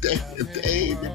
Dane Dane.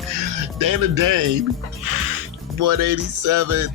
Dane Dane. 187.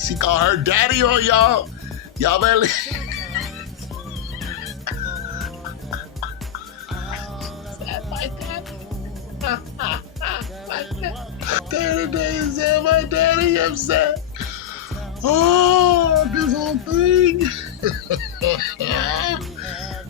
She called her daddy on y'all. Y'all better. My Dane Dane said my daddy upset. Oh, this whole thing.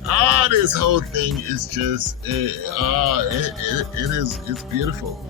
Oh, this whole thing is just, it's beautiful.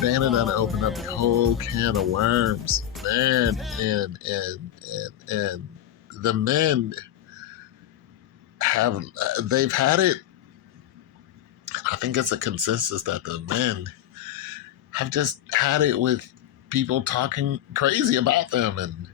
Dana done opened up the whole can of worms, man, and the men have, they've had it. I think it's a consensus that the men have just had it with people talking crazy about them, and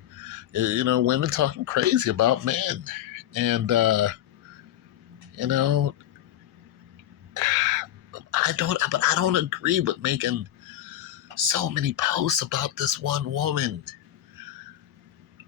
women talking crazy about men, and I don't agree with making so many posts about this one woman.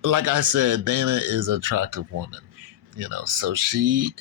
Like I said, Dana is an attractive woman, so she,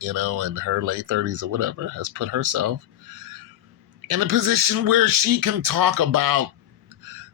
in her late 30s or whatever, has put herself in a position where she can talk about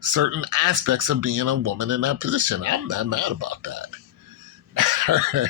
certain aspects of being a woman in that position. I'm not mad about that.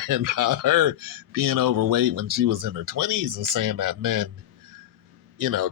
And her being overweight when she was in her 20s and saying that men, you know,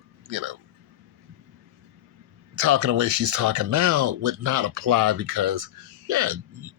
talking the way she's talking now would not apply because, yeah,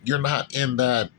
you're not in that,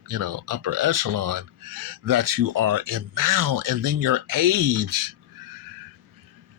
upper echelon that you are in now. And then your age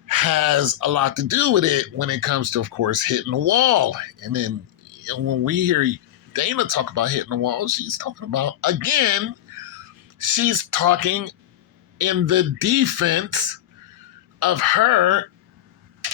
has a lot to do with it when it comes to, of course, hitting the wall. And then when we hear Dana talk about hitting the wall, she's talking about, again, she's talking in the defense of her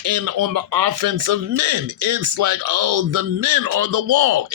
and on the offense of men. It's like, oh, the men are the wall.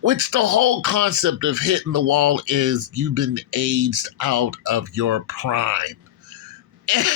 Which the whole concept of hitting the wall is you've been aged out of your prime.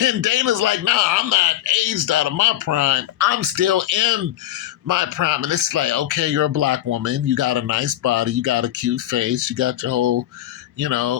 And Dana's like, nah, I'm not aged out of my prime. I'm still in my prime. And it's like, okay, you're a black woman. You got a nice body. You got a cute face. You got your whole,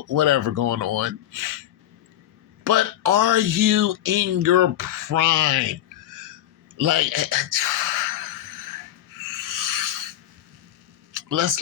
whatever going on. But are you in your prime? Like, let's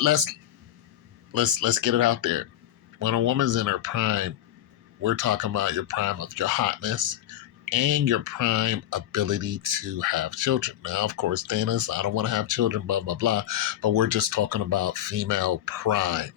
get it out there. When a woman's in her prime, we're talking about your prime of your hotness and your prime ability to have children. Now, of course, Dana's, I don't want to have children, blah, blah, blah. But we're just talking about female prime,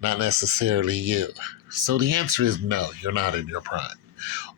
not necessarily you. So the answer is no, you're not in your prime.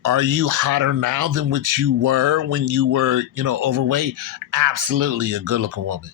Are you hotter now than what you were when you were, overweight? Absolutely, a good-looking woman.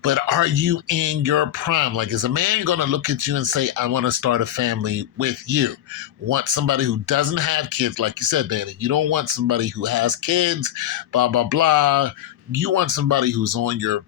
But are you in your prime? Like, is a man going to look at you and say, I want to start a family with you? Want somebody who doesn't have kids, like you said, Danny. You don't want somebody who has kids, blah, blah, blah. You want somebody who's on your,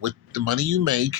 with the money you make,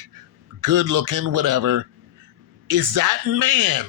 good looking, whatever. Is that man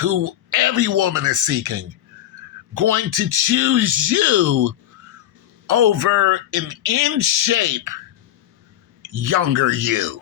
who every woman is seeking going to choose you over an in shape younger you?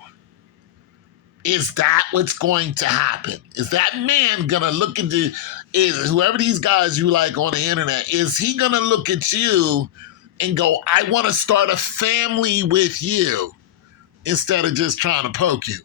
Is that what's going to happen? Is that man gonna look at you, is whoever these guys you like on the internet, is he gonna look at you and go, I want to start a family with you, instead of just trying to poke you?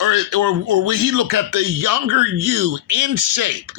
Or will he look at the younger you in shape,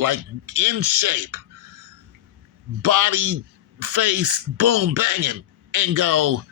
body, face, boom, banging, and go,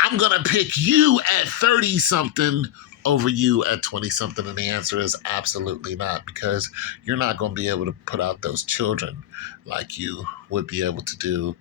I'm going to pick you at 30-something over you at 20-something? And the answer is absolutely not, because you're not going to be able to put out those children like you would be able to do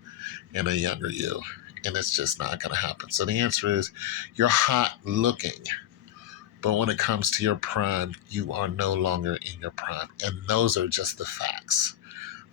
in a younger you. And it's just not going to happen. So the answer is you're hot looking. But when it comes to your prime, you are no longer in your prime. And those are just the facts.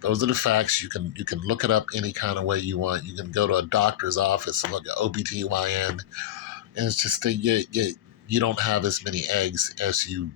Those are the facts. You can look it up any kind of way you want. You can go to a doctor's office and look at OBGYN. And it's just that you don't have as many eggs as you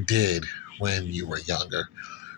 did when you were younger.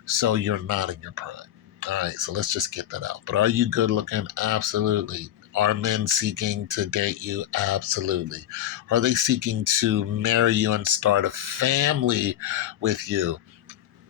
So you're not in your prime. All right, so let's just get that out. But are you good looking? Absolutely. Are men seeking to date you? Absolutely. Are they seeking to marry you and start a family with you?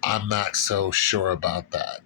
I'm not so sure about that.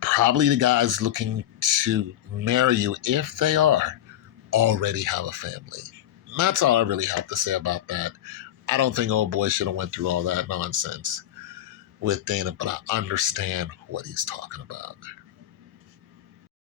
Probably the guys looking to marry you, if they are, already have a family. And that's all I really have to say about that. I don't think old boy should have went through all that nonsense with Dana, but I understand what he's talking about.